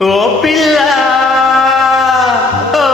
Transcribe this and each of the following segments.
ఓ పిల్ల ఓ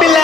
పిల్ల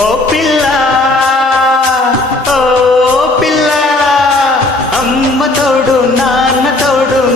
ఓ పిల్ల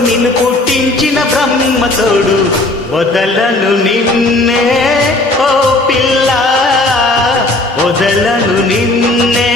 నిన్ను పుట్టించిన బ్రహ్మ తోడు వదలను నిన్నే ఓ పిల్ల వదలను నిన్నే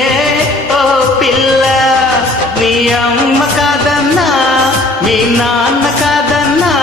ఓ పిల్ల నీ అమ్మ కాదన్నా మీ నాన్న కాదన్నా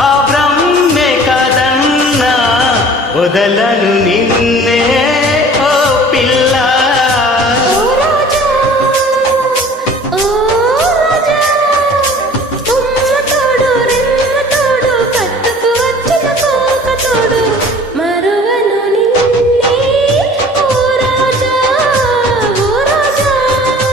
ఆ బ్రహ్మే కాదన్నా వదలను నిన్నే ఓ పిల్ల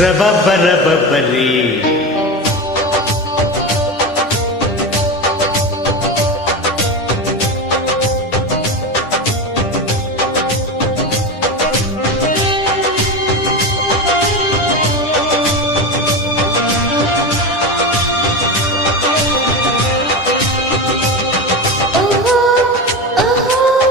రబబరబబరి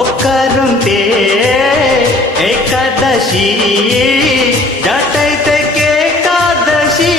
ఒక్కరుంటే ఏకాదశి జటైతే ఏకాదశి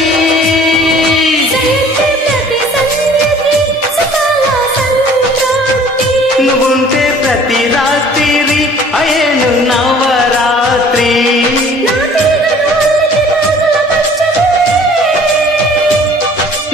నువ్వుంటే ప్రతి రాత్రి అయ్యేను నవరాత్రి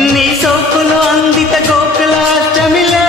నీ సోకులో అందిత గోకులాష్టమిలే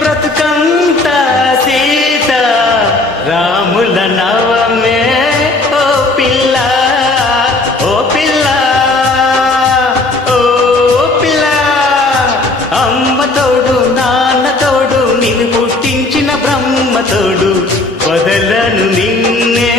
బ్రతుకంత సీత రాముల నవమే ఓ పిల్ల ఓ పిల్ల ఓ పిల్ల అమ్మ తోడు నాన్న తోడు నిన్ను పుట్టించిన బ్రహ్మ తోడు వదలను నిన్నే